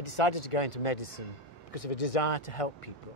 I decided to go into medicine because of a desire to help people.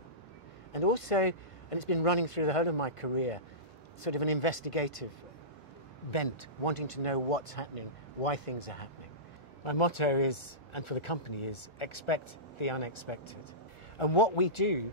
And also, and it's been running through the whole of my career, sort of an investigative bent, wanting to know what's happening, why things are happening. My motto is, and for the company is, expect the unexpected. And what we do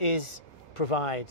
is provide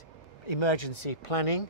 emergency planning,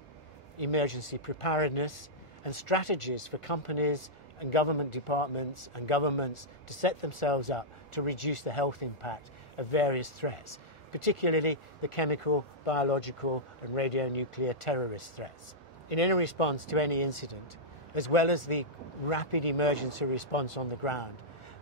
emergency preparedness, and strategies for companies and government departments and governments to set themselves up to reduce the health impact of various threats, particularly the chemical, biological and radionuclear terrorist threats. In any response to any incident, as well as the rapid emergency response on the ground,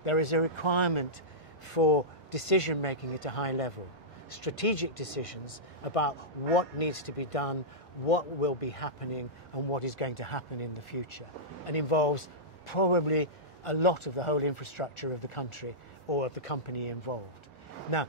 there is a requirement for decision making at a high level, strategic decisions about what needs to be done, what will be happening and what is going to happen in the future, and involves probably a lot of the whole infrastructure of the country or of the company involved. Now,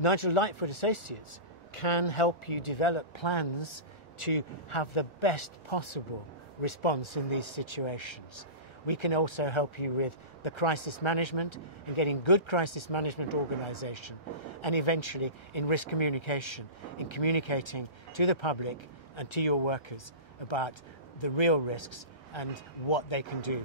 Nigel Lightfoot Associates can help you develop plans to have the best possible response in these situations. We can also help you with the crisis management and getting good crisis management organisation, and eventually in risk communication, in communicating to the public and to your workers about the real risks and what they can do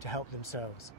to help themselves.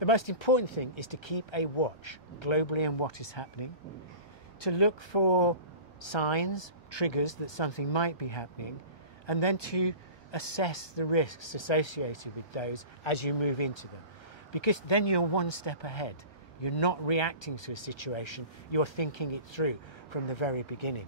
The most important thing is to keep a watch globally on what is happening, to look for signs, triggers that something might be happening, and then to assess the risks associated with those as you move into them. Because then you're one step ahead. You're not reacting to a situation, you're thinking it through from the very beginning.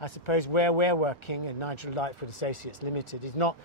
I suppose where we're working at Nigel Lightfoot Associates Limited is not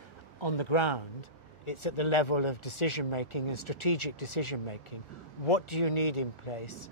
on the ground, it's at the level of decision making and strategic decision making. What do you need in place?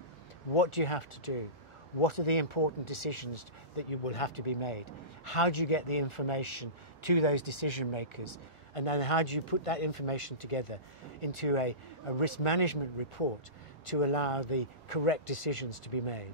What do you have to do? What are the important decisions that you will have to be made? How do you get the information to those decision makers? And then how do you put that information together into a risk management report to allow the correct decisions to be made?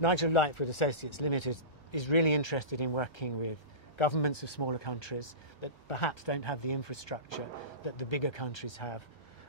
Nigel Lightfoot Associates Limited is really interested in working with governments of smaller countries that perhaps don't have the infrastructure that the bigger countries have,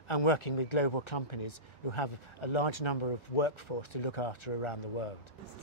and working with global companies who have a large number of workforce to look after around the world.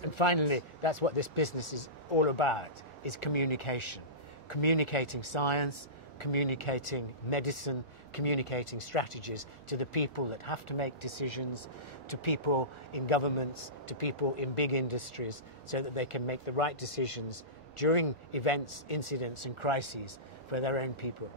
And finally, that's what this business is all about, is communication. Communicating science, communicating medicine, communicating strategies to the people that have to make decisions, to people in governments, to people in big industries, so that they can make the right decisions during events, incidents and crises for their own people.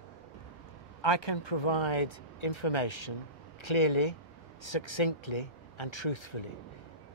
I can provide information clearly, succinctly and truthfully,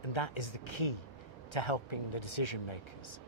and that is the key to helping the decision makers.